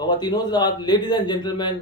ख़वातीनो Hazrat, ladies and gentleman,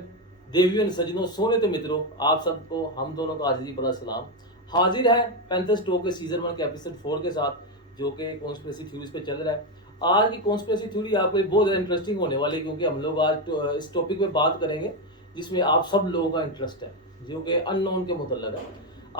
देवियों and सज्जनों, सोने तो मित्रों, आप सबको हम दोनों का आज़िज़ी बड़ा सलाम। हाजिर है पैंथर स्टोक के सीज़न 1 के एपिसोड 4 के साथ, जो कि कॉन्स्पिरेसी थ्योरीज पे चल रहा है। आज की कॉन्स्पिरेसी थ्योरी आपको बहुत ज़्यादा इंटरेस्टिंग होने वाली है, क्योंकि हम लोग आज इस टॉपिक पे बात करेंगे जिसमें आप सब लोगों का इंटरेस्ट है, जो कि अननोन के मुतल्लक है।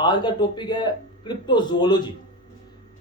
आज का टॉपिक है क्रिप्टोजोलॉजी।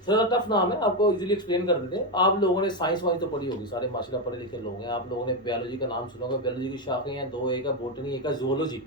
थोड़ा टफ नाम है, आपको इजीली एक्सप्लेन कर देते हैं। आप लोगों ने साइंस वाइंस तो पढ़ी होगी, सारे माशाल्लाह पढ़े लिखे लोग हैं। आप लोगों ने बायोलॉजी का नाम सुना होगा। बायोलॉजी की शाखें हैं दो, एक है बॉटनी, एक है जोलॉजी।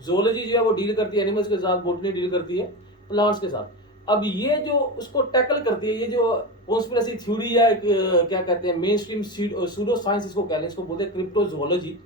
जोलॉजी जो है वो डील करती है एनिमल्स के साथ, बॉटनी डील करती है प्लांट्स के साथ। अब ये जो उसको टैकल करती है, ये जो कॉन्स्पिरेसी थ्योरी है, क्या कहते हैं, मेन स्ट्रीम सूडो साइंस इसको कह लें, इसको बोलते हैं क्रिप्टोजोलॉजी,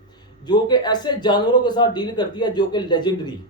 जो कि ऐसे जानवरों के साथ डील करती है जो कि लेजेंडरी,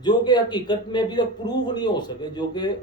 जो कि हकीकत में अभी तक प्रूव नहीं हो सके, जो कि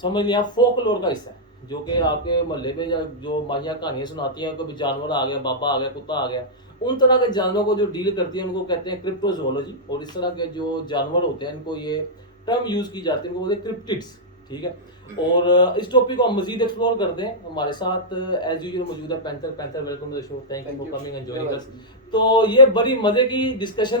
समझ लिया फोकलोर का हिस्सा है, जो कि आपके मोहल्ले में या जो माइयाँ कहानियाँ सुनाती हैं, कभी जानवर आ गया, बाबा आ गया, कुत्ता आ गया, उन तरह के जानवरों को जो डील करती है उनको कहते हैं क्रिप्टोजोलॉजी। और इस तरह के जो जानवर होते हैं इनको ये टर्म यूज़ की जाती है, इनको बोलते हैं क्रिप्टिड्स। ठीक है, और इस टॉपिक को हम मजीद एक्सप्लोर करते हैं। हमारे साथ एज यूजुअल मौजूद है Panther. Panther, welcome to the show, thank you for coming and joining us. तो ये बड़ी मजे की डिस्कशन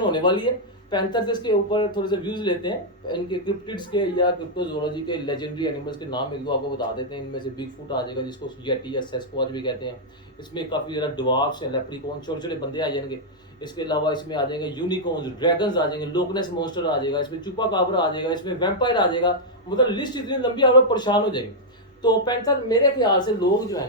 होने वाली है। पैंथर के ऊपर थोड़े से व्यूज लेते हैं, इनके क्रिप्टिड्स के या क्रिप्टोजोलॉजी के लेजेंडरी एनिमल्स के नाम एक दो आपको बता देते हैं। इनमें से बिग फुट आ जाएगा, जिसको येटी या सेस्क्वाच भी कहते हैं। इसमें काफ़ी ज़्यादा ड्वार्फ्स हैं, लेप्रिकॉन, छोटे छोटे बंदे आ जाएंगे। इसके अलावा इसमें आ जाएंगे यूनिकॉर्न्स, ड्रैगन्स आ जाएंगे, लोकनेस मॉन्स्टर आ जाएगा, इसमें चुपा काबरा आ जाएगा, इसमें वैम्पायर आ जाएगा। मतलब लिस्ट इतनी लंबी, आप लोग परेशान हो जाएंगे। तो पैंथर, मेरे ख्याल से लोग जो है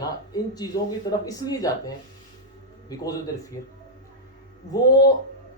ना इन चीज़ों की तरफ इसलिए जाते हैं बिकॉज ऑफ देयर फियर। वो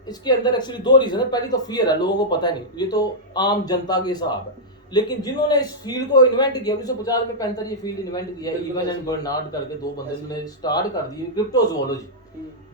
इसके अंदर एक्चुअली दो रीजन है। पहली तो फियर है, लोगों को पता नहीं, ये तो आम जनता के हिसाब है। लेकिन जिन्होंने इस फील्ड को इन्वेंट किया, 1950 में पैंथर ये फील्ड इन्वेंट किया, इवन एंड बर्नार्ड करके दो बंदे ने स्टार्ट कर दी क्रिप्टोजोलॉजी।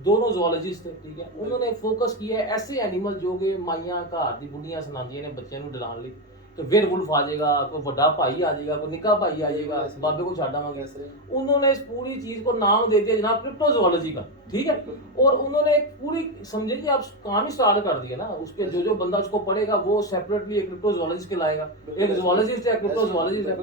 दोनों जोलॉजिस्ट थे, ठीक है। उन्होंने फोकस किया है ऐसे एनिमल जो कि माइयां घर दी बुढ़ियां सुनांदियां ने बच्चों को डलाने ਲਈ। तो वेयरवुल्फ आ जाएगा, कोई बड़ा भाई आ जाएगा, कोई निक्का भाई आ जाएगा, बाबे को छाड़ा मांगे। उन्होंने इस पूरी चीज को नाम दे दिया जनाब क्रिप्टोजोलॉजी का, ठीक है। और उन्होंने एक पूरी, समझे कि आप काम ही स्टार्ट कर दिया ना, उसके जो बंदा उसको पढ़ेगा वो सेपरेटली एक क्रिप्टोजोलॉजिस्ट कहलाएगा, एक जोलॉजिस्ट है, क्रिप्टोजोलॉजिस्ट है।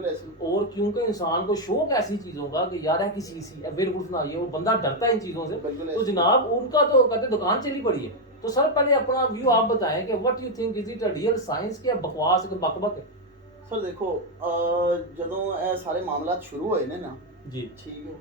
और क्योंकि इंसान को शौक ऐसी चीजों का कि यार है किसी वेयरवुल्फ ना, ये वो बंदा डरता है इन चीजों से, तो जनाब उनका तो कहते दुकान चली पड़ी है। तो सर पहले अपना व्यू आप बताएं कि what you think, is it a real science क्या बकवास के बकबक है? सर देखो, ਜਦੋਂ ਇਹ ਸਾਰੇ ਮਾਮਲਾਤ ਸ਼ੁਰੂ ਹੋਏ ਨੇ ਨਾ जी, ਠੀਕ ਹੈ,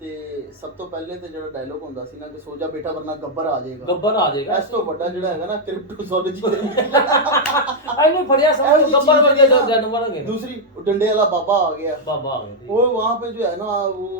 ਤੇ ਸਭ ਤੋਂ ਪਹਿਲੇ ਤੇ ਜਿਹੜਾ ਡਾਇਲੋਗ ਹੁੰਦਾ ਸੀ ਨਾ ਕਿ ਸੋ ਜਾ ਬੇਟਾ ਵਰਨਾ ਗੱਬਰ ਆ ਜਾਏਗਾ, गब्बर आ जाएगा। ਇਸ ਤੋਂ ਵੱਡਾ ਜਿਹੜਾ ਹੈਗਾ ਨਾ ਕ੍ਰਿਪਟੋਜ਼ੋਲॉजी आई नहीं बढ़िया समझ तो गब्बर बन गया, जानवर बन गए। दूसरी डंडे वाला बाबा आ गया, बाबा आ गए, वो वहां पे जो है ना वो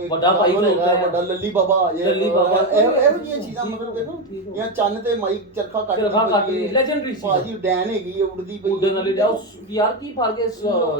एक बड़ा भाई जानवर होता होगा, है, बड़ा लल्ली बाबा आ जाएगा, लल्ली बाबा। ਇਹੋ ਜਿਹੀਆਂ ਚੀਜ਼ਾਂ ਮਤਲਬ ਦੇਖੋ, ठीक है। ਜਾਂ ਚੰਨ ਤੇ ਮਾਈਕ ਚਰਖਾ ਕੱਟ चरखा काट ली, लेजेंडरी चीज ਭਾਜੀ ਡੈਨ ਹੈਗੀ ਹੈ, ਉੱਡਦੀ ਪਈ उड़ने वाली जाओ यार की फर्क है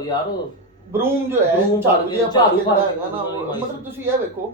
यार। ਬਰੂਮ ਜੋ ਹੈ ਬਰੂਮ ਝਾੜੂ ਜਿਹਾ ਝਾੜੂ ਫੜ ਕੇ ਫੜ ਜਿਹੜਾ ਕੇ ਹੈਗਾ ਨਾ, ਉਹਦੀ ਮਤਲਬ ਤੁਸੀਂ ਇਹ ਵੇਖੋ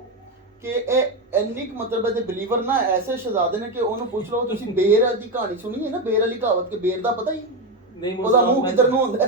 ਕਿ ਇਹ ਇੰਨੀ ਕੁ ਮਤਲਬ ਇਹਦੇ ਬਿਲੀਵਰ ਨਾ ਐਸੇ ਸ਼ਹਜ਼ਾਦੇ ਨੇ ਕਿ ਉਹਨੂੰ ਪੁੱਛ ਲਓ ਤੁਸੀਂ ਬੇਰ ਦੀ ਕਹਾਣੀ ਸੁਣੀ ਹੈ ਨਾ, ਬੇਰ ਵਾਲੀ ਕਹਾਵਤ ਕਿ ਬੇਰ ਦਾ ਪਤਾ ਹੀ नहीं ਉਹਦਾ ਮੂੰਹ ਕਿੱਧਰ ਨੂੰ ਹੁੰਦਾ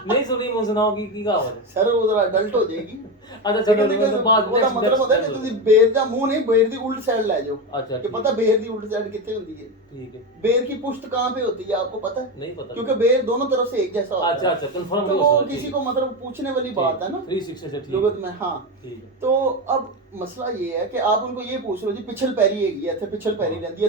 नहीं सुनी, मुझे सुनाओ की कहावत है। ਸਰ ਉਹਦਾ ਅਡਲਟ ਹੋ ਜਾਏਗੀ। अच्छा चलो बाद ਉਹਦਾ ਮਤਲਬ ਹੁੰਦਾ ਕਿ ਤੁਸੀਂ ਬੇਰ ਦਾ ਮੂੰਹ ਨਹੀਂ, ਬੇਰ ਦੀ ਉਲਟ ਸਾइड ले जाओ। अच्छा कि पता बेर की उल्टी साइड कितने होती है? ठीक है। बेर की पुष्ट कहाँ पे होती है आपको पता है? नहीं पता, क्योंकि बेर दोनों तरफ से एक जैसा होता है। अच्छा अच्छा कंफर्म तो नहीं वो हो सकता, किसी ठीक को मतलब पूछने वाली बात है ना 360 से, ठीक लुगत में। हाँ, ठीक है। तो अब मसला ये है कि आप उनको ये पूछ लो जी पिछल पैरी हैगी है, पिछल पैरी रहती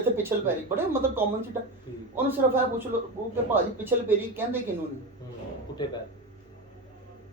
है, पिछल पैरी बड़े मतलब कॉमन सीटा, उन्हें सिर्फ है पूछ लो वो कि भाजी पिछल पैरी कहते किनू ने? पुट्ठे पैर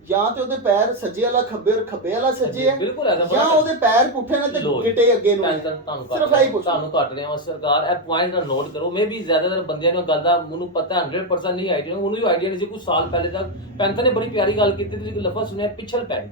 ਜਾਂ ਤੇ ਉਹਦੇ ਪੈਰ ਸੱਜੇ ਵਾਲਾ ਖੱਬੇ ਔਰ ਖੱਬੇ ਵਾਲਾ ਸੱਜੇ ਹੈ, ਬਿਲਕੁਲ ਐਸਾ ਜਾਂ ਉਹਦੇ ਪੈਰ ਪੁੱਠੇ ਨੇ ਤੇ ਗਿੱਟੇ ਅੱਗੇ ਨੂੰ ਨੇ। ਸਿਰਫ ਇਹੀ ਪੁੱਛ ਤੁਹਾਨੂੰ ਘੱਟ ਰਿਹਾ ਵਾ ਸਰਕਾਰ, ਇਹ ਪੁਆਇੰਟ ਨਾਲ ਨੋਟ ਕਰੋ। ਮੇ ਵੀ ਜ਼ਿਆਦਾਤਰ ਬੰਦਿਆਂ ਨੂੰ ਗੱਲ ਦਾ ਮੈਨੂੰ ਪਤਾ 100% ਨਹੀਂ ਆਈਡੀਆ, ਉਹਨੂੰ ਵੀ ਆਈਡੀਆ ਨਹੀਂ ਸੀ। ਕੁਝ ਸਾਲ ਪਹਿਲੇ ਤੱਕ ਪੈਂਥਰ ਨੇ ਬੜੀ ਪਿਆਰੀ ਗੱਲ ਕੀਤੀ, ਤੁਸੀਂ ਲਫ਼ਜ਼ ਸੁਣਿਆ ਪਿਛਲ ਪੈਰੀ।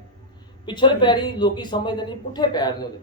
ਪਿਛਲ ਪੈਰੀ ਲੋਕੀ ਸਮਝਦੇ ਨਹੀਂ ਪੁੱਠੇ ਪੈਰ ਨੇ ਉਹਦੇ,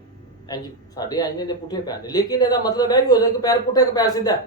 ਇੰਜ ਸਾਡੇ ਇੰਜ ਨੇ ਪੁੱਠੇ ਪੈਰ ਨੇ, ਲੇਕਿਨ ਇਹਦਾ ਮਤਲਬ ਇਹ ਵੀ ਹੋ ਸਕਦਾ ਕਿ ਪੈਰ ਪੁੱਠੇ ਕਿ ਪੈਰ ਸਿੱਧਾ,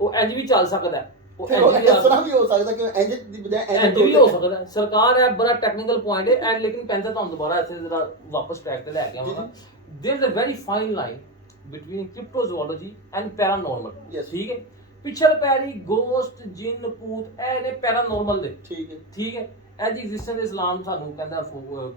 ਉਹ ਇੰਜ ਵੀ ਚੱਲ ਸਕਦਾ ਹੈ। ਇਸ ਤਰ੍ਹਾਂ ਵੀ ਹੋ ਸਕਦਾ ਕਿ ਇੰਜ ਦੀ ਬਜਾਏ ਇੰਜ ਵੀ ਹੋ ਸਕਦਾ। ਸਰਕਾਰ ਹੈ ਬੜਾ ਟੈਕਨੀਕਲ ਪੁਆਇੰਟ ਹੈ ਐਂਡ, ਲੇਕਿਨ ਪੈਂਥਰ ਤੁਹਾਨੂੰ ਦੁਬਾਰਾ ਇੱਥੇ ਜ਼ਰਾ ਵਾਪਸ ਟਰੈਕ ਤੇ ਲੈ ਕੇ ਆਵਾਂਗਾ। There is a very fine line between cryptozoology and paranormal. ठीक है, पिछल पैरी गोस्ट जिन भूत ए ने पैरानॉर्मल दे, ठीक है, ठीक है। ए दी एग्जिस्टेंस इस्लाम सानू कहंदा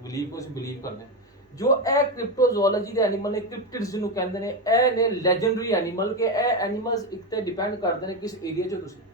बिलीव को बिलीव करना है। जो ए क्रिप्टोजोलॉजी दे एनिमल ने, क्रिप्टिड्स जिन्हों कहंदे ने, ए ने लेजेंडरी एनिमल के ए एनिमल्स एक ते डिपेंड करदे ने किस एरिया च तुसी।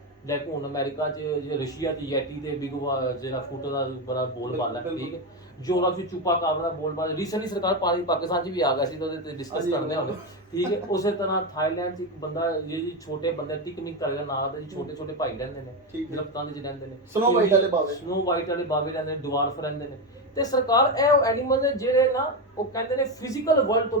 लाइक हुन अमेरिका च, रशिया च येटी ते बिग जेड़ा फुट दा बड़ा बोल बाला, ठीक है। जोरा च चुपा काबरा बोल बाज रिसेंटली सरकार पाकिस्तान च भी आ गया सी तो डिस्कस करने होंगे ठीक है। उसी तरह थाईलैंड च एक बंदा ये जी छोटे बंदे टिकनिक करके ना ते छोटे छोटे भाई रहंदे ने लपतां च रहंदे ने स्नो वाइट वाले बावे रहंदे ने डवार्फ रहंदे ने ਤੇ ਸਰਕਾਰ ਇਹ ਐਨੀਮਲ ਨੇ ਜਿਹੜੇ ਨਾ ਉਹ ਕਹਿੰਦੇ ਨੇ ਫਿਜ਼ੀਕਲ ਵਰਲਡ ਤੋਂ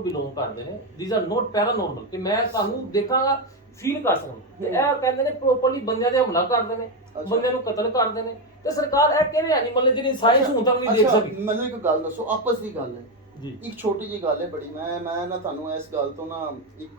ਬਿਲੋਂਗ ਕਰਦੇ ਨੇ ਥੀਸ ਆਰ ਨੋਟ ਪੈਰਾਨੋਰਮਲ ਕਿ ਮੈਂ ਤੁਹਾਨੂੰ ਦੇਖਾਂਗਾ ਫੀਲ ਕਰ ਸਕਾਂ ਤੇ ਇਹ ਕਹਿੰਦੇ ਨੇ ਪ੍ਰੋਪਰਲੀ ਬੰਦਿਆਂ ਤੇ ਹਮਲਾ ਕਰਦੇ ਨੇ ਬੰਦਿਆਂ ਨੂੰ ਕਤਲ ਕਰਦੇ ਨੇ ਤੇ ਸਰਕਾਰ ਇਹ ਕਿਹੜੇ ਐਨੀਮਲ ਨੇ ਜਿਹੜੀ ਸਾਇੰਸ ਹੁਣ ਤੱਕ ਨਹੀਂ ਦੇਖ ਸਕੀ। ਮੈਨੂੰ ਇੱਕ ਗੱਲ ਦੱਸੋ ਆਪਸ ਦੀ ਗੱਲ ਹੈ ਜੀ ਇੱਕ ਛੋਟੀ ਜੀ ਗੱਲ ਹੈ ਬੜੀ ਮੈਂ ਨਾ ਤੁਹਾਨੂੰ ਇਸ ਗੱਲ ਤੋਂ ਨਾ ਇੱਕ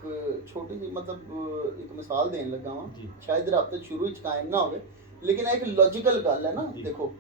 ਛੋਟੀ ਜੀ ਮਤਲਬ ਇੱਕ ਮਿਸਾਲ ਦੇਣ ਲੱਗਾ ਵਾਂ ਸ਼ਾਇਦ ਰਾਬਤਾ ਸ਼ੁਰੂ ਵਿੱਚ ਕਾਇਮ ਨਾ ਹੋਵੇ ਲੇਕਿਨ ਇਹ ਇੱਕ ਲੌਜੀਕਲ ਗੱਲ ਹੈ ਨਾ ਦੇਖੋ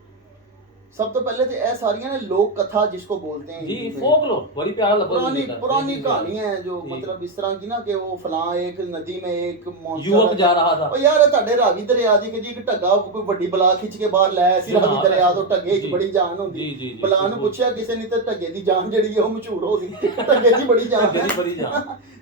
सब तो पहले तो ये सारियां ने लोक कथा जिसको बोलते हैं जी फोकलोर बड़ी प्यारा लफ्ज़ पुरानी कहानियां हैं जो मतलब इस तरह की ना कि वो फलां एक नदी में एक युवक जा रहा था ओ यार ਤੁਹਾਡੇ ਰਾਵੀ ਦਰਿਆ ਦੀ ਕਿ ਜੀ ਇੱਕ ਢੱਗਾ ਕੋਈ ਵੱਡੀ ਬਲਾ ਖਿੱਚ ਕੇ ਬਾਹਰ ਲੈ ਸੀ ਰਾਵੀ ਦਰਿਆ ਤੋਂ ਢੱਗੇ 'ਚ ਬੜੀ ਜਾਨ ਹੁੰਦੀ ਬਲਾ ਨੂੰ ਪੁੱਛਿਆ ਕਿਸੇ ਨੇ ਤੇ ਢੱਗੇ ਦੀ ਜਾਨ ਜਿਹੜੀ ਹੈ ਉਹ ਮਸ਼ਹੂਰ ਹੋ ਗਈ ਢੱਗੇ ਦੀ ਬੜੀ ਜਾਨ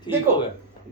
ਦੇਖੋ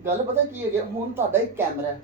ਗੱਲ ਪਤਾ ਕੀ ਹੈ ਹੁਣ ਤੁਹਾਡਾ ਇੱਕ ਕੈਮਰਾ ਹੈ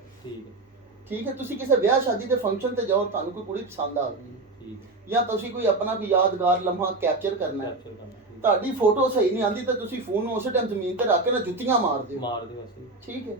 ਠੀਕ ਹੈ ਤੁਸੀਂ ਕਿਸੇ ਵਿਆਹ ਸ਼ਾਦੀ ਦੇ ਫੰਕਸ਼ਨ ਤੇ ਜਾਓ ਤੁਹਾਨੂੰ ਕੋਈ ਕੁੜੀ ਪਸੰਦ ਆ ਗਈ ਜਾਂ ਤੁਸੀਂ ਕੋਈ ਆਪਣਾ ਕੋਈ ਯਾਦਗਾਰ ਲਮਹਾ ਕੈਪਚਰ ਕਰਨਾ ਹੈ ਤੁਹਾਡੀ ਫੋਟੋ ਸਹੀ ਨਹੀਂ ਆਂਦੀ ਤਾਂ ਤੁਸੀਂ ਫੋਨ ਨੂੰ ਉਸੇ ਟਾਈਮ ਜ਼ਮੀਨ ਤੇ ਰੱਖ ਕੇ ਨਾ ਜੁੱਤੀਆਂ ਮਾਰ ਦਿਓ ਠੀਕ ਹੈ।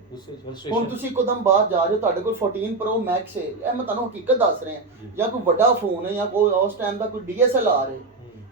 ਹੁਣ ਤੁਸੀਂ ਇੱਕਦਮ ਬਾਹਰ ਜਾ ਰਹੇ ਹੋ ਤੁਹਾਡੇ ਕੋਲ 14 Pro Max ਹੈ ਇਹ ਮੈਂ ਤੁਹਾਨੂੰ ਹਕੀਕਤ ਦੱਸ ਰਿਹਾ ਜਾਂ ਕੋਈ ਵੱਡਾ ਫੋਨ ਹੈ ਜਾਂ ਕੋਈ ਉਸ ਟਾਈਮ ਦਾ ਕੋਈ DSLR ਹੈ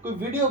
ਕੋਈ ਵੀਡੀਓ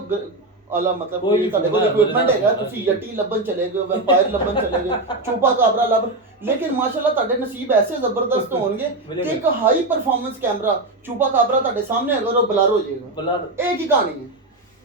ਆਲਾ ਮਤਲਬ ਕੋਈ ਤੁਹਾਡੇ ਕੋਲ ਇਕਵਿਪਮੈਂਟ ਹੈਗਾ ਤੁਸੀਂ ਯੱਟੀ ਲੱਭਣ ਚਲੇ ਗਏ ਵੈਂਪਾਇਰ ਲੱਭਣ ਚਲੇ ਗਏ ਚੂਪਾ ਕਾਬਰਾ ਲੱਭ लेकिन माशाल्लाह ਤੁਹਾਡੇ ਨਸੀਬ ਐਸੇ ਜ਼ਬਰਦਸਤ ਹੋਣਗੇ ਕਿ ਇੱਕ ਹਾਈ ਪਰਫਾਰਮੈਂਸ ਕੈਮਰਾ ਚੂਪਾ ਕਾਬਰਾ ਤੁਹਾਡੇ ਸਾਹਮਣੇ ਅਗਰ ਉਹ ਬਲਰ ਹੋ ਜਾਏਗਾ ਇਹ ਕੀ ਕਹਾਣੀ ਹੈ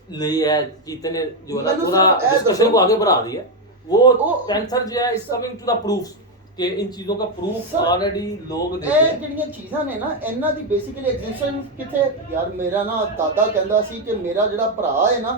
नहीं है जितने जो है पूरा डिस्कशन को आगे बढ़ा दिया वो कैंसर जो है is coming to the proofs कि इन चीजों का प्रूफ ऑलरेडी लोग देते हैं। ਜਿਹੜੀਆਂ ਚੀਜ਼ਾਂ ਨੇ ਨਾ ਇਹਨਾਂ ਦੀ ਬੇਸਿਕਲੀ ਐਗਜ਼ਿਸਟੈਂਸ ਕਿੱਥੇ ਯਾਰ ਮੇਰਾ ਨਾ ਦਾਦਾ ਕਹਿੰਦਾ ਸੀ ਕਿ ਮੇਰਾ ਜਿਹੜਾ ਭਰਾ ਹੈ ਨਾ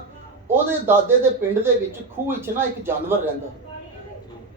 ਉਹਦੇ ਦਾਦੇ ਦੇ ਪਿੰਡ ਦੇ ਵਿੱਚ ਖੂਹ ਵਿੱਚ ਨਾ ਇੱਕ ਜਾਨਵਰ ਰਹਿੰਦਾ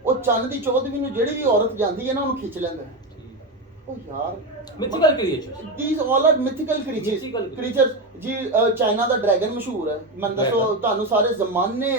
ਉਹ ਚੰਨ ਦੀ ਚੌਧਵੀਂ ਨੂੰ ਜਿਹੜੀ ਵੀ ਔਰਤ ਜਾਂਦੀ ਹੈ ਨਾ ਉਹਨੂੰ ਖਿੱਚ ਲੈਂਦਾ ਉਹ ਯਾਰ ਮਿਥੀਕਲ ਕ੍ਰੀਏਚਰਸ ਥੀਸ ਆਲ ਆਰ ਮਿਥੀਕਲ ਕ੍ਰੀਚਰਸ ਜੀ ਚਾਈਨਾ ਦਾ ਡਰੈਗਨ ਮਸ਼ਹੂਰ ਹੈ ਮੈਂ ਦੱਸੋ ਤੁਹਾਨੂੰ ਸਾਰੇ ਜ਼ਮਾਨੇ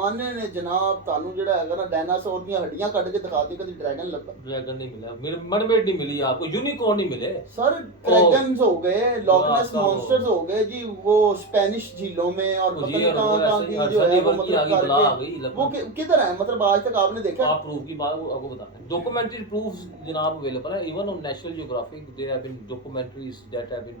ਨੇ ਜਨਾਬ ਤੁਹਾਨੂੰ ਜਿਹੜਾ ਹੈਗਾ ਨਾ ਡਾਇਨਾਸੌਰ ਦੀਆਂ ਹੱਡੀਆਂ ਕੱਢ ਕੇ ਦਿਖਾਤੀ ਕਦੀ ਡਰੈਗਨ ਲੱਗਾ ਡਰੈਗਨ ਨਹੀਂ ਮਿਲਿਆ ਮਰਮੇਡ ਨਹੀਂ ਮਿਲੀ आपको यूनिकॉर्न नहीं मिले सर ड्रैगन्स हो गए लॉकनेस मॉन्स्टर्स हो गए जी वो स्पेनिश झीलों में और पता नहीं कहां की जो है वो मतलब वो किधर है मतलब आज तक आपने देखा आप प्रूफ की बात आपको बताते हैं डॉक्यूमेंट्री प्रूफ्स जनाब अवेलेबल है even on national geographic there have been documentaries that have been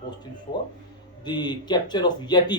posted for the capture of yeti.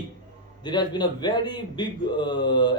There has been a very big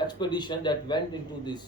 expedition that went into this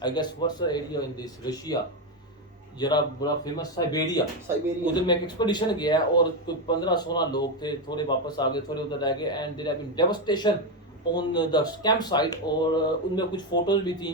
I guess what's the area in this Russia जरा बड़ा famous Siberia उधर में एक expedition गया है और 15-16 लोग थे थोड़े वापस आ गए थोड़े उधर रह गए and there have been devastation on the camp site और उनमें कुछ फोटोज भी थी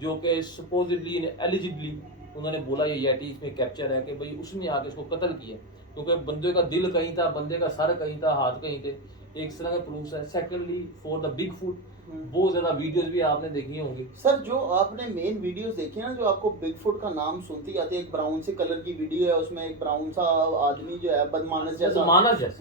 जो कि सपोजिटली एलिजिबली उन्होंने बोला ये यैटी इसमें कैप्चर है कि भाई उसने आके इसको कत्ल किया क्योंकि बंदे का दिल कहीं था बंदे का सर कहीं था हाथ कहीं थे एक तरह का प्रूफ है। Secondly for the big foot बहुत ज्यादा वीडियोस भी आपने देखी होंगी सर जो आपने मेन वीडियोस देखी ना जो आपको बिग फुट का नाम सुनती आती है एक ब्राउन से कलर की वीडियो है उसमें एक ब्राउन सा आदमी जो है बदमानस जैसा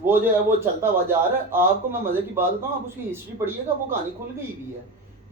वो जो है वो चलता हुआ जा रहा है आपको मैं मजे की बात बताऊं आप उसकी हिस्ट्री पढ़िएगा वो कहानी खुल गई हुई है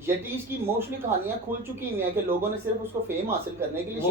यटीज की मोस्टली कहानियां खुल चुकी हुई हैं कि लोगों ने सिर्फ उसको फेम हासिल करने के लिए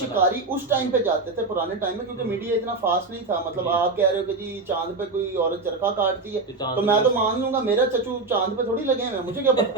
शिकारी उस टाइम पे जाते थे पुराने टाइम में क्योंकि मीडिया इतना फास्ट नहीं था मतलब आप कह रहे हो कि जी चांद पे कोई औरत चरखा काटती है तो मैं तो मान लूंगा मेरा चचू चांद पे थोड़ी लगे हुए मुझे क्या पता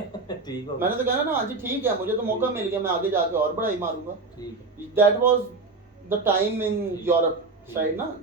मैंने तो कहना ना हाँ जी ठीक है मुझे तो मौका मिल गया मैं आगे जाके और बढ़ाई मारूंगा that was the time in Europe side ना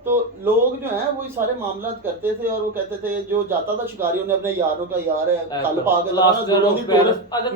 तो लोग जो हैं वो सारे मामला करते थे और वो कहते थे जो जाता था शिकारी उन्हें अपने यारों का यार है कल पागल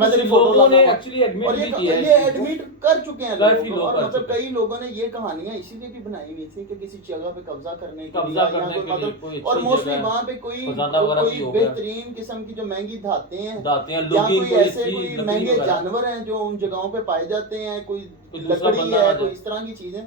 मैं तेरी फोटो ने एक्चुअली एडमिट भी किया है ये एडमिट कर चुके हैं लोग और मतलब कई लोगों ने ये कहानियां इसीलिए भी बनाई हुई थी कि किसी जगह पे कब्जा करने के लिए मतलब और मोस्टली वहां पे कोई बेहतरीन किस्म की जो महंगी धातें हैं या कोई ऐसे कोई महंगे जानवर हैं जो उन जगहों पे पाए जाते हैं कोई लकड़ी है कोई इस तरह की चीजें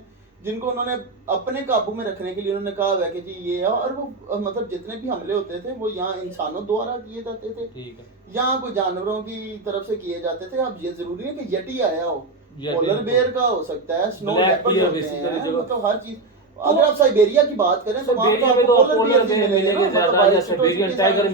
जिनको उन्होंने अपने काबू में रखने के लिए उन्होंने कहा है कि जी ये है और वो मतलब जितने भी हमले होते थे वो यहाँ इंसानों द्वारा किए जाते थे यहाँ कोई जानवरों की तरफ से किए जाते थे। अब ये जरूरी है कि यटी आया हो पोलर बेयर का हो सकता है स्नो लेपर्ड मतलब हर चीज अगर आप साइबेरिया की बात करें तो वहां पे आपको पोलर बेयर मिलेगा साइबेरियन टाइगर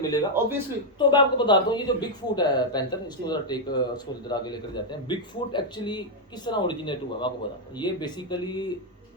मिलेगा ऑब्वियसली। तो मैं आपको बताता हूँ ये जो बिग फुट है पैंथर इसको जरा टेक उसको इधर आगे लेकर जाते हैं। बिग फुट एक्चुअली किस तरह ओरिजिनेट हुआ मैं आपको बताता हूँ। ये बेसिकली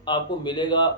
आपको मिलेगा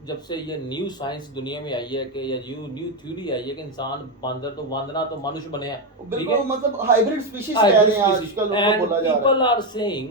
जब से ये न्यू साइंस दुनिया में आई है कि या न्यू थ्योरी आई है कि इंसान बंदर तो वांदना तो मनुष्य बने हैं, बिल्कुल, मतलब हाइब्रिड स्पीशीज कह रहे हैं आजकल उनको बोला जा रहा है। पीपल आर सेइंग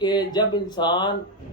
कि जब इंसान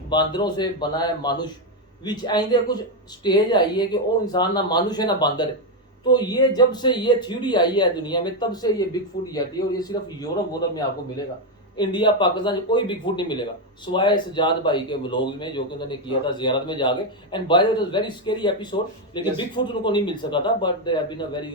बांदरों से बना है मनुष्य विच आइंदे कुछ स्टेज आई है कि वो इंसान ना मनुष्य है ना बंदर है। तो ये जब से ये थ्योरी आई है दुनिया में तब से ये बिगफुट यटी है, और ये सिर्फ यूरोप में आपको मिलेगा, इंडिया पाकिस्तान में कोई बिगफुट नहीं मिलेगा सिवाय सजाद भाई के व्लॉग्स में जो कि उन्होंने किया था ज़ियारत में जाके। And by the way it was very scary episode, लेकिन बिगफुट उनको नहीं मिल सका था, but they have been a very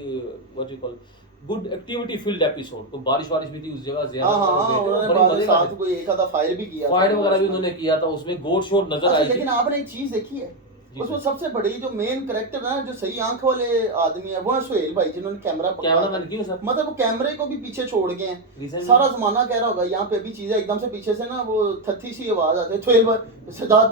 what you call good activity field episode. तो बारिश भी थी उस जगह उन्होंने साथ कोई एक आधा फायर भी किया, फायर वगैरह भी उन्होंने किया था, उसमें गोट शॉट नजर आई। लेकिन आपने एक चीज देखी है उसमें सबसे बड़ी जो मेन कैरेक्टर है जो सही आंख वाले आदमी है वो है सुहेल भाई, जिन्होंने कैमरा मतलब वो कैमरे को भी पीछे छोड़ गए हैं। सारा जमाना कह रहा होगा यहाँ पे भी चीजें एकदम से पीछे से ना वो थथी सी आवाज आती है, सुहेल भाई, सिद्धार्थ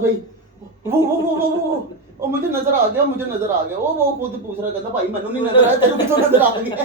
भाई वो मुझे नजर आ गया वो खुद पूछ रहा, कहता भाई मैंने नहीं नजर आया, तेरे को तो नजर आ गया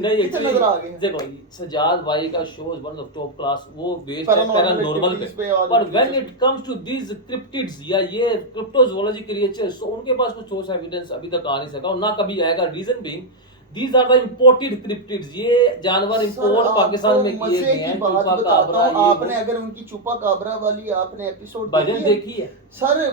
नहीं नजर आ गया। देखो सजाद भाई का show is one of top class, वो बेस्ड है पैरानॉर्मल पे, पर when it comes to this cryptids या ये क्रिप्टोजोलॉजी क्रिएचर्स, तो उनके पास कुछ ठोस एविडेंस अभी तक आ नहीं सका और ना कभी आएगा। Reason being these are the imported cryptids, ये जानवर इंपोर्ट पाकिस्तान में किए गए हैं। चुपाकाब्रा, आपने अगर उनकी चुपाकाब्रा वाली आपने एपिसोड देखी है सर,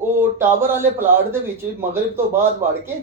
ਉਹ ਟਾਵਰ ਵਾਲੇ ਪਲਾਟ ਦੇ ਵਿੱਚ ਮਗਰਿਬ ਤੋਂ ਬਾਅਦ ਵੜ ਕੇ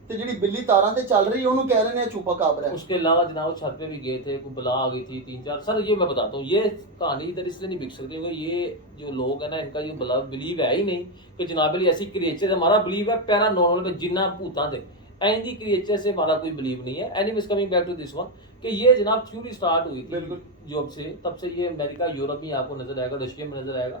ਤੇ ਜਿਹੜੀ ਬਿੱਲੀ ਤਾਰਾਂ ਤੇ ਚੱਲ ਰਹੀ ਉਹਨੂੰ ਕਹਿ ਰਹੇ ਨੇ चुपा काबरा है। उसके अलावा जनाब छत पे भी गए थे, कोई बला आ गई थी 3-4। सर ये मैं बताता हूँ, ये कहानी इधर इसलिए नहीं बिक सकती क्योंकि ये जो लोग है ना इनका ये बिलीव है ही नहीं कि जनाब ऐसी क्रिएचर, हमारा बिलीव है पैरानॉर्मल पे, जिन्ना भूतां दे ऐसी क्रिएचर से हमारा कोई बिलीव नहीं है। Anyways coming back to this one कि ये जनाब थ्योरी स्टार्ट हुई थी जब से, तब से ये अमेरिका यूरोप में आपको नजर आएगा, रशिया में नजर आएगा।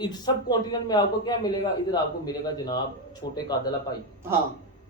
इस सब कॉन्टिनेंट में आपको क्या मिलेगा, इधर आपको मिलेगा जनाब छोटे कादला भाई, हाँ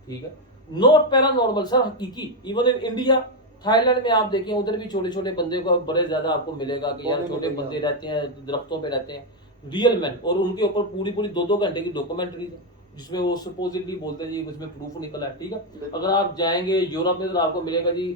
ठीक है, नॉट पैरानॉर्मल सर, हकीकी। इवन इन इंडिया थाईलैंड में आप देखें उधर भी छोटे छोटे बंदे को बड़े ज्यादा आपको मिलेगा कि यार छोटे बंदे रहते हैं दरख्तों पे रहते हैं, रियल मैन, और उनके ऊपर पूरी 2-2 घंटे की डॉक्यूमेंट्रीज है जिसमें वो सपोजिटली बोलते हैं जी उसमें प्रूफ निकला है। ठीक है, अगर आप जाएंगे यूरोप में तो आपको मिलेगा जी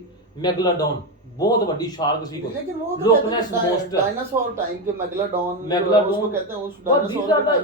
मेगलाडॉन, बहुत बड़ी शार्क सी, लेकिन वो लोकनेस मोस्टर डायनासोर टाइम के मेगलाडॉन उसको कहते हैं उस डायनासोर का,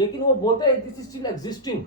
लेकिन वो बोलते हैं दिस इज स्टिल एग्जिस्टिंग।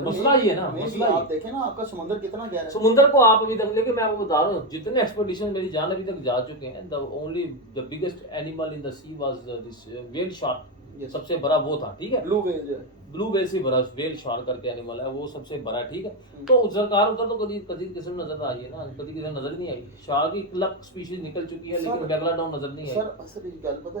मसला ये ना, मसला आप देखें ना आपका समुद्र कितना गहरा है, समुद्र को आप अभी तक, लेकिन मैं आपको बता रहा हूँ जितने एक्सपेडिशन मेरी जान अभी तक जा चुके हैं, the only the biggest animal in the she was this whale shark, ये सबसे बड़ा वो था। ठीक है, ब्लू व्हेल जो है, ब्लू व्हेल से बड़ा व्हेल शार्क करके एनिमल है, वो सबसे बड़ा। ठीक है, तो सरकार उधर तो कभी किसी नजर आई है ना, कभी किसी नजर नहीं आई। शार्क की अलग स्पीशीज निकल चुकी है लेकिन मेगलाडॉन नजर नहीं आई। सर असल एक गल पता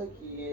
है कि ये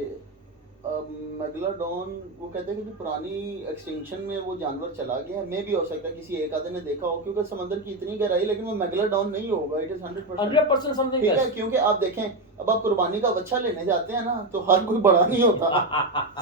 मेगलाडॉन वो कहते हैं कि जो पुरानी एक्सटिंक्शन में वो जानवर चला गया, मे भी हो सकता है किसी एक आधे ने देखा हो, क्योंकि समंदर की इतनी गहराई, लेकिन वो मेगलाडॉन नहीं होगा, इट इज 100% समथिंग। ठीक है, क्योंकि आप देखें अब आप कुर्बानी का बच्चा लेने जाते हैं ना तो हर कोई बड़ा नहीं होता,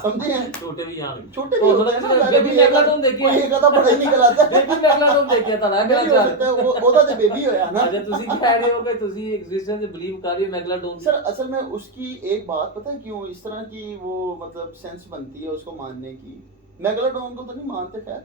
समझे हैं, छोटे भी होते हैं ना, बेबी मेगलाडॉन देखिए, एक आधा बड़ा ही निकल आता है, बेबी मेगलाडॉन देखिए था ना, मेरा लगता है वो ओदा ते बेबी होया ना। अच्छा ਤੁਸੀਂ कह रहे हो कि ਤੁਸੀਂ एग्जिस्टेंस बिलीव कर रहे हो मेगलाडॉन। सर असल में उसकी एक बात पता है क्यों इस तरह की वो मतलब सेंस बनती है उसको मानने की, मेगलाडॉन को तो नहीं मानते खैर,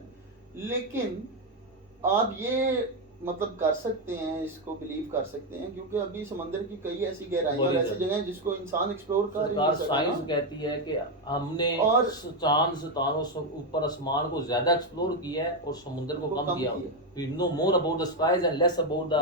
लेकिन आप ये मतलब कर सकते हैं, इसको बिलीव कर सकते हैं, क्योंकि अभी समंदर की कई ऐसी गहराइयां और ऐसी जगह हैं जिसको इंसान एक्सप्लोर कर ही नहीं सकता। साइंस कहती है कि हमने और चांद सितारों ऊपर आसमान को ज्यादा एक्सप्लोर किया है और समुद्र को कम किया। We know more about the skies and less about the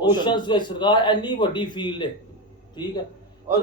oceans. का सरकार एनी बड़ी फील्ड है, ठीक है, और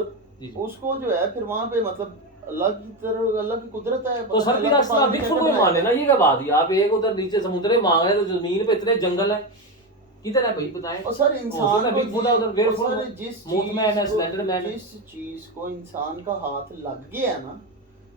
उसको जो है फिर वहां पे मतलब अल्लाह की तरफ, अल्लाह की कुदरत है। तो सर फिर रास्ता बिगफुट को मान लेना, ये क्या बात है, आप एक उधर नीचे समुद्र में मांग रहे हैं तो जमीन पे इतने जंगल है, किधर है भाई बताएं। और सर इंसान को बिगफुट है उधर, वेयरफुल है, जिस मूवमैन है, स्लेंडरमैन है, जिस चीज को इंसान का हाथ लग गया ना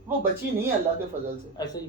वो बची नहीं अल्लाह के फजल से। ऐसे ही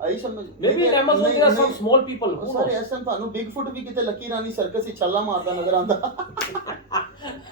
आई समझ maybe Amazon there are some small people sir ऐसा ਤੁਹਾਨੂੰ ਬਿਗਫੁਟ ਵੀ ਕਿਤੇ ਲੱਕੀ ਰਾਣੀ ਸਰਕਸ ਹੀ ਛੱਲਾ ਮਾਰਦਾ ਨਜ਼ਰ ਆਂਦਾ।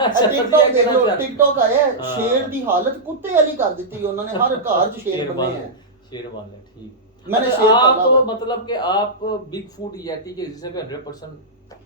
टिकटॉक देख लो, टिकटॉक आया है, शेर दी हालत कुत्ते वाली कर दी थी उन्होंने, हर घर च शेर बने हैं, शेर वाले। ठीक, मैंने शेर आप मतलब कि आप बिग फूड यैटी के जिसमें 100%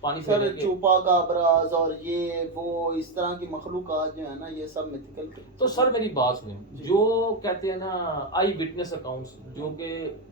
पानी सर चुपाकाब्रास और ये वो इस तरह की मखलूकात जो है ना ये सब मिथिकल। तो सर मेरी बात सुनिए, जो कहते हैं ना आई विटनेस अकाउंट्स, जो के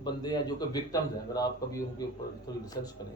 बंदे हैं जो के विक्टिम्स हैं, अगर आप कभी उनके ऊपर थोड़ी रिसर्च करें,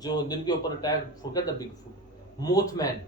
जो जिनके ऊपर attack, forget the Bigfoot, Mothman,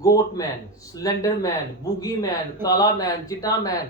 Goatman, Slenderman, boogeyman, काला मैन, चिटा man,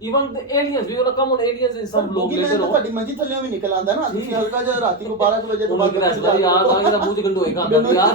even the aliens we will come on aliens in some लोग लेटर तो ਤੁਹਾਡੀ ਮੰਜੀ ਥੱਲੇ ਵੀ ਨਿਕਲ ਆਂਦਾ ਨਾ ਤੁਸੀਂ ਹਲਕਾ ਜਿਹਾ ਰਾਤੀ ਨੂੰ 12 ਵਜੇ ਤੋਂ ਬਾਅਦ ਯਾਰ ਆ ਗਿਆ ਮੂੰਹ ਚ ਗੰਡੋਏ ਖਾਂਦਾ ਯਾਰ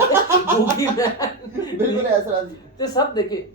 ਬੂਗੀ ਮੈਂ ਬਿਲਕੁਲ ਐਸਾ ਜੀ ਤੇ ਸਭ देखे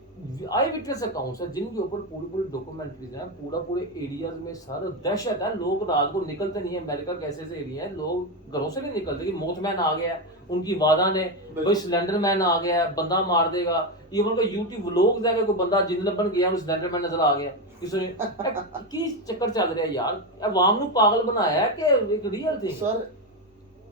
आई विटनेस अकाउंट्स है जिनके ऊपर पूरी डॉक्यूमेंट्रीज हैं पूरे एरियाज में सर दहशत है लोग रात को निकलते नहीं है अमेरिका कैसे से एरिया है लोग घरों से नहीं निकलते कि मोथमैन आ गया है उनकी वादा ने भाई सिलेंडर मैन आ गया है बंदा मार देगा इवन का यूट्यूब व्लॉग जाके कोई बंदा जिन बन गया सिलेंडर मैन नजर आ गया किसी की चक्कर चल रहा है यार अवाम ਨੂੰ ਪਾਗਲ ਬਣਾਇਆ ਕਿ ਇੱਕ ਰੀਅਲ ਥਿੰਗ ਸਰ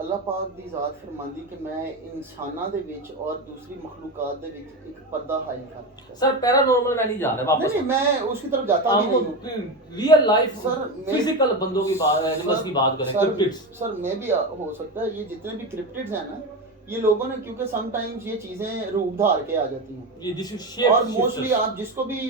ਅੱਲਾਹ ਪਾਕ ਦੀ ਜ਼ਾਤ ਫਰਮਾਂਦੀ ਕਿ ਮੈਂ ਇਨਸਾਨਾਂ ਦੇ ਵਿੱਚ ਔਰ ਦੂਸਰੀ ਮਖਲੂਕਾਤ ਦੇ ਵਿੱਚ ਇੱਕ पर्दा हाइल कर सर पैरानॉर्मल में नहीं जा रहे वापस नहीं मैं उसकी तरफ जाता भी नहीं हूं रियल लाइफ सर फिजिकल बंदों की बात एनिमल्स की बात करें क्रिप्टिड्स सर मैं भी हो सकता है ये जितने भी क्रिप्टिड्स हैं ना ये लोगों ने क्योंकि समटाइम्स ये चीजें रूप धार के आ जाती हैं ये जिस शेप और मोस्टली आप जिसको भी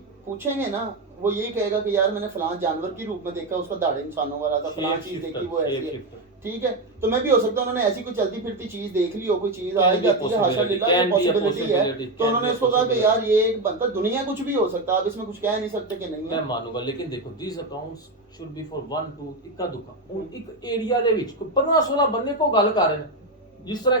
पूछेंगे ना वो यही कहेगा कि यार मैंने फलां जानवर के रूप में देखा उसका दाढ़े इंसानों वाला था फलां चीज देखी वो ऐसी है ठीक है तो मैं भी हो सकता है उन्होंने ऐसी कोई चलती फिरती चीज देख ली हो कोई चीज आ जाती है हाशाअल्लाह पॉसिबिलिटी है तो उन्होंने इसको कहा कि यार ये एक बनता दुनिया कुछ भी हो सकता है आप इसमें कुछ कह नहीं सकते कि नहीं है मैं मानूंगा लेकिन देखो this accounts should be for 1 2 इक्का दुक्का ਹੁਣ ਇੱਕ ਏਰੀਆ ਦੇ ਵਿੱਚ ਕੋਈ 15 16 ਬੰਦੇ ਕੋ ਗੱਲ ਕਰ ਰਹੇ ਨੇ ਜਿਸ ਤਰ੍ਹਾਂ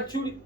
ਐਕਚੁਅਲੀ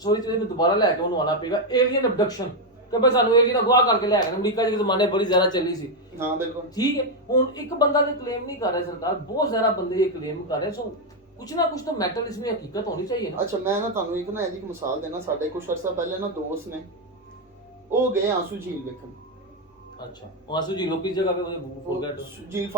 ਸੌਰੀ ਤੇ ਮੈਂ ਦੁਬਾਰਾ ਲੈ ਕੇ ਉਹਨੂੰ ਆਣਾ ਪਏਗਾ ਏਲੀਅਨ ਅਬਡਕਸ਼ਨ ਕਿ ਬਈ ਸਾਨੂੰ ਏਲੀਅਨ ਅਗਵਾ ਕਰਕੇ ਲੈ ਗਏ ਅਮਰੀਕਾ ਦੇ ਜ਼ਮਾਨੇ ਬੜੀ ਜ਼ਿਆਦਾ ਚੱਲੀ ਸੀ ਹਾਂ ਬਿਲਕੁਲ ਠੀਕ ਹੈ ਹੁਣ ਇੱਕ ਬੰਦਾ ਨੇ ਕਲੇਮ ਨਹੀਂ ਕਰ ਰਿਹਾ ਸਰਕਾਰ ਬਹੁਤ ਜ਼ਿਆਦਾ ਬੰਦੇ ਇਹ ਕਲੇਮ ਕਰ ਰਹੇ ਸੋ कुछ ना कुछ तो मेटल इसमें हकीकत होनी चाहिए ना अच्छा मैं ना ਤੁਹਾਨੂੰ ਇੱਕ ਨਾ ਇਹਦੀ ਮਿਸਾਲ ਦੇਣਾ ਸਾਡੇ ਕੁਝ ਅਰਸਾ ਪਹਿਲੇ ਨਾ ਦੋਸਤ ਨੇ ਉਹ ਗਏ ਆंसू झील देखने अच्छा आंसू झील किस जगह पे मुझे फॉरगेट झील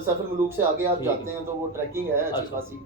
सफर मलूक से आगे आप जाते हैं तो वो ट्रैकिंग है अच्छी खासी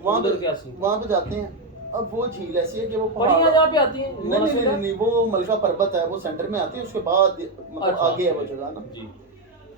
वहां पे जाते हैं अब वो झील ऐसी है कि वो पहाड़ियां जहाँ पे आती हैं नहीं वो मलका पर्वत है वो सेंटर में आती है उसके बाद मतलब आगे है वो जगह ना जी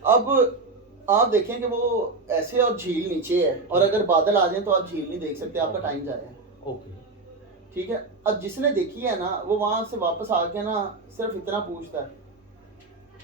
अब आप देखें कि वो ऐसे और झील नीचे है और अगर बादल आ जाए तो आप झील नहीं देख सकते आपका टाइम जा रहा है ओके ठीक है अब जिसने देखी है ना वो वहां से वापस आके ना सिर्फ इतना पूछता है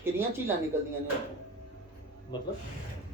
कितनी झीलें निकलती हैं मतलब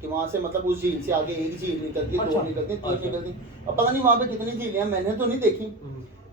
कि वहां से मतलब उस झील से आगे एक झील निकलती है दो निकलती है तीन निकलती है अब पता नहीं वहां पे कितनी झीलें हैं मैंने तो नहीं देखी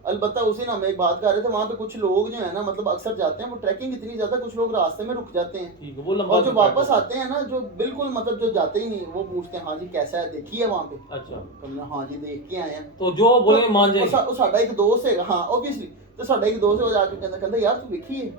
अलबत्ता उसी ना हम एक बात कर रहे थे वहाँ पे कुछ लोग जो है ना मतलब अक्सर जाते हैं वो ट्रैकिंग इतनी ज्यादा कुछ लोग रास्ते में रुक जाते हैं वो और जो वापस आते हैं ना जो बिल्कुल मतलब जो जाते ही नहीं वो पूछते हैं हाँ जी कैसा है देखी है वहाँ पे अच्छा तो हाँ जी देख के आए हैं तो जो बोले मान जाए साडा एक दोस्त है हाँ ऑब्वियसली तो साडा एक दोस्त है वो जाके कहता यार तू देखी है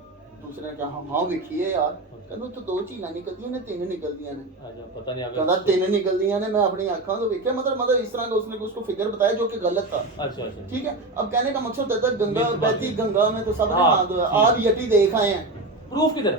दूसरे ने कहा हाँ देखी है यार कहता तो दो झीलां निकलदियां ने तीन निकलदियां ने अच्छा पता नहीं कहता तीन निकलदियां ने मैं अपनी आंखों तो देखा मतलब इस तरह का उसने उसको फिगर बताया जो कि गलत था अच्छा अच्छा ठीक है अब कहने का मकसद था गंगा बहती गंगा में तो सब ने हाथ धोया आप यटी देख आए हैं प्रूफ किधर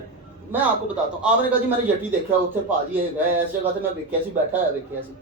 मैं आपको बताता हूं आपने कहा जी मैंने यटी देखा उत्थे भाजी गए इस जगह ते मैं देखया सी बैठा है देखया सी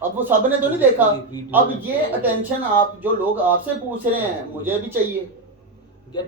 अब वो सब ने तो नहीं देखा अब ये अटेंशन आप जो लोग आपसे पूछ रहे हैं मुझे भी चाहिए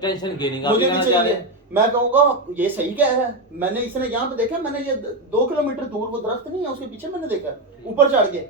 टेंशन गेनिंग मुझे भी चाहिए मैं कहूँगा ये सही कह रहा है मैंने इसने यहाँ पे देखा मैंने ये 2 किलोमीटर दूर वो दरख्त नहीं है उसके पीछे मैंने देखा ऊपर चढ़ के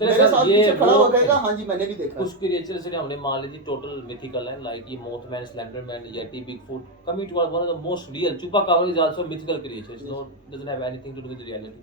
मेरे साथ पीछे खड़ा हो गएगा हाँ जी मैंने भी देखा कुछ क्रिएचर्स ने हमने मान लीजिए टोटल मिथिकल है लाइक ये Mothman Slenderman yeti Bigfoot coming to one of the most real chupacabra is also mythical creatures doesn't have anything to do with reality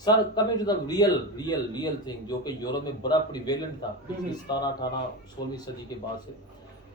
sir coming to the real thing जो कि Europe में बड़ा prevalent था 17 18 16वीं सदी के बाद से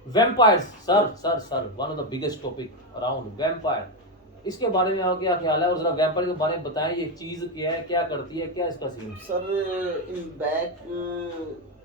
vampires sir one of the biggest topic around vampire इसके बारे में आपका क्या ख्याल है और जरा वैम्पायर के बारे में बताएं ये चीज क्या है क्या करती है क्या इसका scene sir in back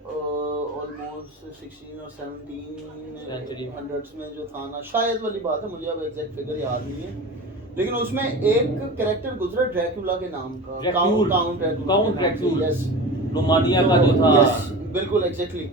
almost 16 और 17 हंड्रेड्स में जो था ना शायद वाली बात है मुझे अब एग्जैक्ट फिगर याद नहीं है लेकिन उसमें एक कैरेक्टर गुजरा ड्रैकुला के नाम का काउंट ड्रैकुला यस रोमानिया का जो था यस बिल्कुल एग्जैक्टली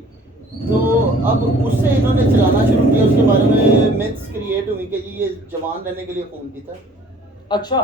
तो अब उससे इन्होंने चलाना शुरू किया उसके बारे में मिथ्स क्रिएट हुई कि जी ये जवान रहने के लिए खून पीता है अच्छा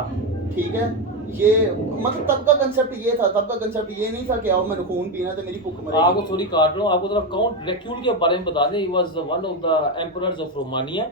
ठीक है ये मतलब तब का कंसेप्ट ये था तब का कंसेप्ट ये नहीं था कि आओ मैंने खून पीना तो मेरी भूख मरेगी आपको थोड़ी काट लो आपको थोड़ा काउंट ड्रैकुला के बारे में बता दें he was one of the emperors of Romania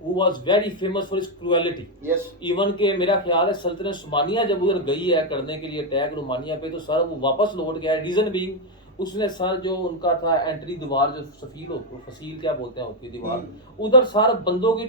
who was very famous for his cruelty yes even के मेरा ख्याल है सल्तनत उस्मानिया जब उधर गई है करने के लिए अटैक रोमानिया पे तो सर वो वापस लौट गया रीजन बीइंग उसने सर जो उनका था एंट्री दीवार जो फसील क्या बोलते हैं उसकी दीवार उधर सर बंदों की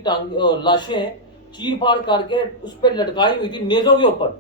लाशें चीर फाड़ करके उस पर लटकाई हुई थी नेजों के ऊपर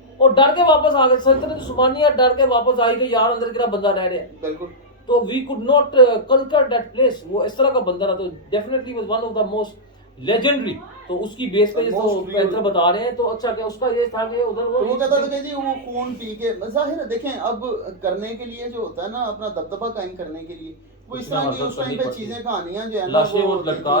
और डर के वापस आ गए सल्तनत उस्मानिया डर के वापस आई कि यार अंदर कितना बंदा रह रहे हैं बिल्कुल तो वी कुड नॉट कंकर दैट प्लेस वो इस तरह का बंदा रहा तो definitely was one of the most legendary, तो उसकी बेस पे तो पैंथर बता रहे हैं। तो अच्छा क्या उसका ये था कि उधर वो कहता था कि जी वो खून पी के, जाहिर है देखें अब करने के लिए जो होता है ना अपना दबदबा कायम करने के लिए वो इस तरह की उस टाइम पे चीजें कहानियां जो है ना वो लटका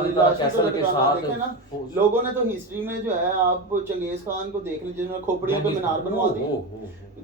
देता कैसल के साथ। देखे ना लोगों ने तो हिस्ट्री में जो है आप चंगेज खान को देख लीजिए जिन्होंने खोपड़ियों पे मीनार बनवा दिए,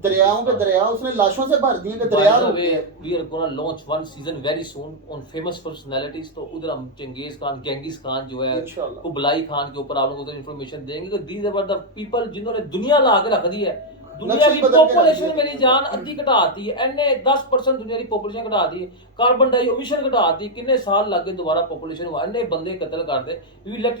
दरियाओं के दरिया उसने लाशों से भर दिए कि दरिया रुक गए। We are gonna launch one season very soon on famous personalities. तो उधर हम चंगेज खान, गेंगिस खान जो है, कुबलाई खान के ऊपर आप लोगों को इंफॉर्मेशन देंगे कि दीज आर द पीपल जिन्होंने दुनिया ला के रख दी है। दुनिया की पॉपुलेशन मेरी जान अद्धी घटा आती है, एने 10% दुनिया की पॉपुलेशन घटा दी है, कार्बन डाई एमिशन घटा दी, कितने साल लग गए दोबारा पॉपुलेशन हुआ, एने बंदे कत्ल कर दे। We will let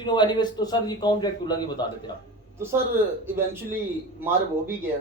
you know anyways. तो सर ये काउंट ड्रैकुला की बता देते आप। तो सर इवेंचुअली मार वो भी गया,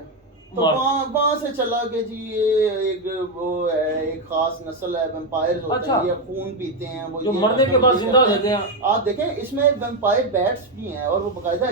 तो वहाँ से चला के जी ये एक वो है एक खास नस्ल है वैम्पायर्स होते हैं, ये खून पीते हैं, वो जो मरने के बाद जिंदा हो जाते हैं। आप देखें इसमें वैम्पायर बैट्स भी हैं और वो बकायदा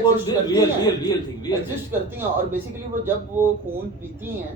एग्जिस्ट करती हैं और बेसिकली वो जब वो खून पीती हैं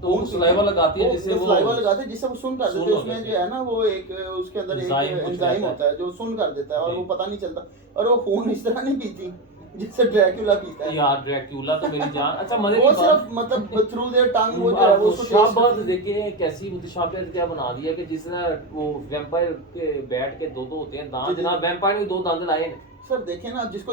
तो वो सलाइवा लगाती है, जिससे वो सलाइवा लगाते हैं, जिससे वो सुन कर देते हैं। उसमें जो है ना वो एक उसके अंदर एक एंजाइम होता है जो सुन कर देता है और वो पता नहीं चलता, और वो खून इस तरह नहीं पीती जिससे ड्रैकुला पीता है। यार ड्रैकुला तो मेरी जान। अच्छा मजे वो सिर्फ मतलब थ्रू देयर टंग वो जो है वो शाबाश देखिए कैसी मुतशाबियत क्या बना दिया कि जिसने वो वैम्पायर के बैट के दो होते हैं दांत, जनाब वैम्पायर ने दो दांत लाए हैं। सर देखें ना जिसको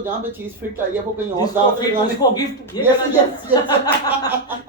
जहां पे चीज फिट आई है वो कहीं और दांत जिसको गिफ्ट ये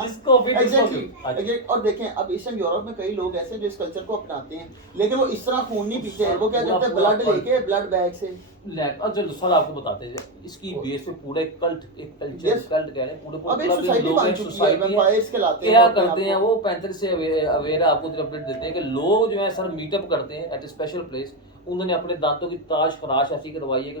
जिसको फिट एग्जैक्टली। और देखें अब ईस्टर्न यूरोप में कई लोग ऐसे जो इस कल्चर को अपनाते हैं लेकिन वो इस तरह खून नहीं पीते हैं, वो क्या करते हैं ब्लड लेके ब्लड बैग से चलो सर आपको बताते हैं इसकी बेस पे पूरा एक कल्ट, एक कल्चर कल्ट कह रहे हैं पूरे अब एक सोसाइटी बन चुकी है, वैम्पायर्स कहलाते हैं। क्या करते हैं वो पैंथर से अवेयर आपको अपडेट देते हैं कि लोग जो है सर मीटअप करते हैं एट ए स्पेशल प्लेस। उन्होंने अपने दांतों की ताश खराश ऐसी करवाई है कि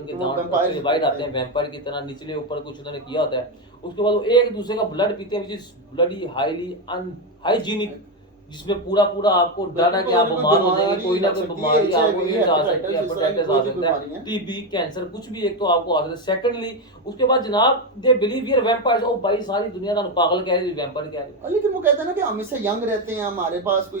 उनके दांत डिवाइड आते हैं वैम्पायर की तरह, निचले ऊपर कुछ उन्होंने किया होता है। उसके बाद वो एक दूसरे का ब्लड पीते हैं, which is bloody highly unhygienic, जिसमें पूरा आपको डर है कि आप बीमार हो जाएंगे, कोई ना कोई बीमारी आपको ये आ सकती है, हेपेटाइटिस आ सकता है, टीबी, कैंसर, कुछ भी एक तो आपको आ सकता है। सेकंडली उसके बाद जनाब they believe we are vampires. ओ भाई सारी दुनिया का पागल कह रही है, वैम्पायर कह रही है। लेकिन वो कहते हैं ना कि हम इससे यंग रहते हैं, हमारे पास कोई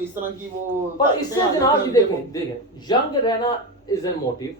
इस तरह की वो, पर इससे जनाब जी देखें यंग रहना इज ए मोटिव।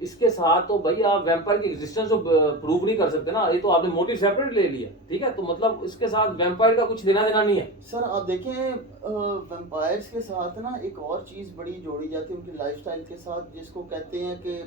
इसके साथ तो भाई आप वैम्पायर की एग्जिस्टेंस को प्रूव नहीं कर सकते ना, ये तो आपने मोटिव सेपरेट ले लिया, ठीक है। तो मतलब इसके साथ वैम्पायर का कुछ लेना देना नहीं है। सर आप देखें वैम्पायर्स के साथ ना एक और चीज बड़ी जोड़ी जाती है उनकी लाइफस्टाइल के साथ, जिसको कहते हैं कि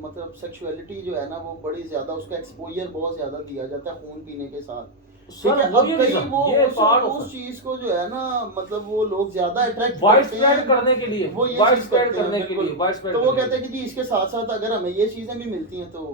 मतलब सेक्सुअलिटी जो है ना वो बड़ी ज्यादा, उसका एक्सपोजर बहुत ज्यादा दिया जाता है खून पीने के साथ। उस चीज को जो है ना मतलब वो लोग ज्यादा अट्रैक्ट करने के लिए वो ये करने के लिए तो वो कहते हैं कि जी इसके साथ साथ अगर हमें ये चीजें भी मिलती हैं तो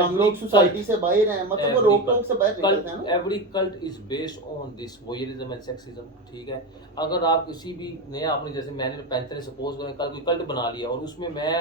हम लोग सोसाइटी से बाहर हैं, मतलब वो रोक टोक से बाहर निकलते हैं ना। Every cult is based on this voyeurism and sexism, ठीक है। अगर आप किसी भी नया आपने जैसे मैंने पैंथर ने सपोज करें कल कोई कल्ट बना लिया और उसमें मैं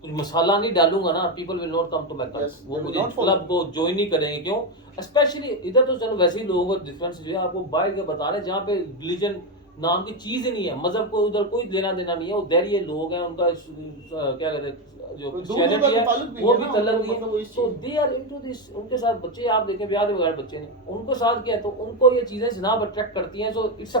कुछ मसाला नहीं डालूंगा ना, people will not come to my cult, वो मुझे क्लब को ज्वाइन नहीं करेंगे। क्यों? स्पेशली इधर तो चलो वैसे ही लोगों का डिफरेंस जो है आपको बाहर के बता रहे हैं, जहाँ पे रिलीजन नाम की चीज ही नहीं है, मजहब को उधर कोई लेना देना नहीं है। वो दैरिये लोग हैं, उनका क्या कहते हैं जो क्रिश्चियनिटी है वो भी तलब नहीं है, तो दे आर इनटू दिस। उनके साथ बच्चे आप देखें ब्याह के बगैर बच्चे नहीं, उनको साथ क्या है तो उनको ये चीजें जनाब अट्रैक्ट करती हैं। So it's a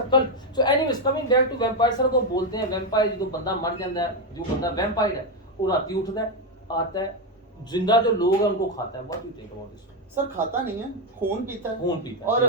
cult. So anyways coming back to vampire, sir को बोलते हैं वैम्पायर जो बंदा मर जाता है, जो बंदा वैम्पायर है वो राती उठता है आता है, जिंदा जो लोग हैं उनको खाता है। What do you think about this? Sir खाता नहीं है, खून पीता है, खून पीता है और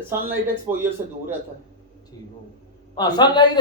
सनलाइट एक्सपोजर से दूर रहता है। ठीक हो हां, सनलाइट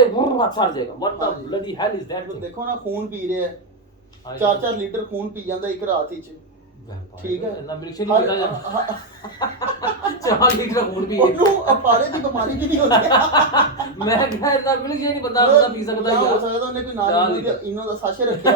सड़ जाएगा। What the bloody hell is that? देखो ना खून पी रहे हैं, 4-4 लीटर खून पी ਜਾਂਦਾ ਇੱਕ ਰਾਤ ਵਿੱਚ, ਠੀਕ ਹੈ ਨਾ ਮਿਲਕ ਨਹੀਂ ਪੀਤਾ ਜਾਂਦਾ 4 ਲੀਟਰ खून ਪੀ ਉਹਨੂੰ ਅਪਾਰੇ ਦੀ ਬਿਮਾਰੀ ਵੀ ਨਹੀਂ ਹੁੰਦੀ। ਮੈਂ ਕਹਿੰਦਾ ਮਿਲਕ ਨਹੀਂ ਬੰਦਾ ਪੀ ਸਕਦਾ ਯਾਰ, ਹੋ ਸਕਦਾ ਉਹਨੇ ਕੋਈ ਨਾਲ ਇਨੋ ਦਾ ਸਾਸ਼ੇ ਰੱਖਿਆ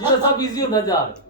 ये सब इजी होता जा रहा।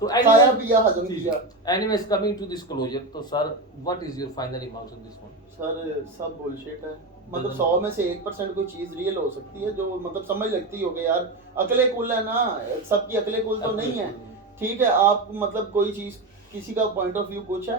तो खाया पिया हजम किया। Anyways coming to this closure, तो sir what is your final remarks on this one? Sir सब बुलशिट है, मतलब 100 में से 1% कोई चीज रियल हो सकती है जो मतलब समझ लगती हो कि यार अकले कुल है ना, सबकी अकले कुल तो नहीं है, ठीक है। आप मतलब कोई चीज किसी का पॉइंट ऑफ व्यू कुछ है,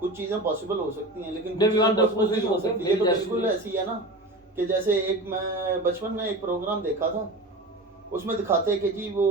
कुछ चीजें पॉसिबल हो सकती हैं लेकिन ये तो बिल्कुल ऐसी है ना कि जैसे एक मैं बचपन में एक प्रोग्राम देखा था, उसमें दिखाते हैं कि जी वो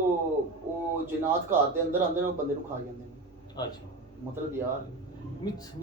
जिन्नात घर के अंदर आंदे ने बंदे को खा जाते हैं। अच्छा, मतलब यार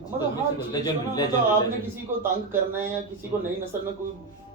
मतलब हर चीज मतलब आपने किसी को तंग करना है या किसी को नई नस्ल में कोई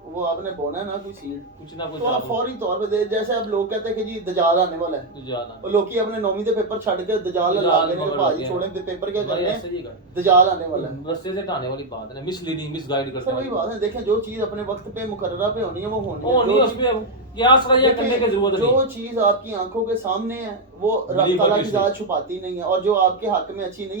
वो आपने बोना है ना कोई सीड, कुछ ना कुछ तो आप फौरी तौर पे दे, जैसे अब लोग कहते हैं कि जी दजाल आने वाला है, दजाल और लोग अपने 9वीं दे पेपर छड़ के दजाल ला देने के भाई छोड़े पेपर क्या करने हैं, दजाल आने वाला है। रस्ते से हटाने वाली बात है ना, मिसलीडिंग मिसगाइड करते हैं। वही बात है, देखें जो चीज अपने वक्त पे मुकर्ररा पे होनी है वो होनी है, उसमें कियास रजिया करने की जरूरत नहीं। जो चीज आपकी आंखों के सामने है वो रब ताला की जात छुपाती नहीं है, और जो आपके हक में अच्छी नहीं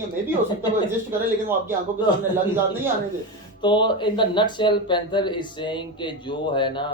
है, मे भी हो सकता है वो एग्जिस्ट करे, लेकिन वो आपकी आंखों के सामने अल्लाह की जात नहीं आने दे। तो in the nutshell panther is saying कि जो है ना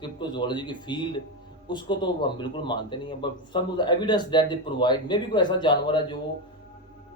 क्रिप्टोजोलॉजी की फील्ड, उसको तो हम बिल्कुल मानते नहीं है, but some of the evidence that they provide, may be कोई ऐसा जानवर है जो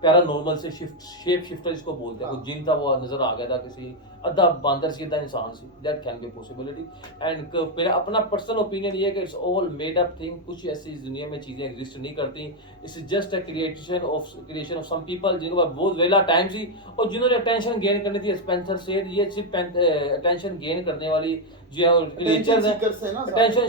पैरानॉर्मल से शेप शिफ्टर जिसको बोलते हैं, कुछ जिन था वो नजर आ गया था किसी अद्धा बांदर सीधा इंसान से, that can be possibility. And मेरा अपना पर्सनल ओपिनियन ये है कि it's all made up thing, कुछ ऐसी इस दुनिया में चीजें एग्जिस्ट नहीं करती, it's just a creation of some people जिनके पास बहुत वेला टाइम थी और जिन्होंने अटेंशन गेन करनी थी। स्पेंसर सेड ये सिर्फ अटेंशन गेन करने वाली जो है क्रिएचर्स हैं, अटेंशन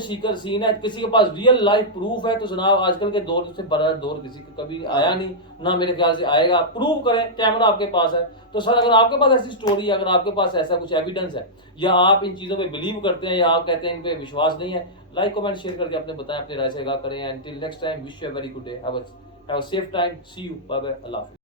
सीकर सीन है, किसी के पास रियल लाइफ प्रूफ है तो जनाब आजकल के दौर से बड़ा दौर किसी का कभी आया नहीं, ना मेरे ख्याल से आएगा। प्रूव करें, कैमरा आपके पास है तो सर, अगर आपके पास ऐसी स्टोरी है, अगर आपके पास ऐसा कुछ एविडेंस है, या आप इन चीजों पे बिलीव करते हैं या आप कहते हैं इन पे विश्वास नहीं है, लाइक कमेंट शेयर करके अपने बताएं, अपनी राय से आगाह करें। And till next time, wish you a very good day, have a safe time, see you, bye bye, अल्लाह हाफिज़।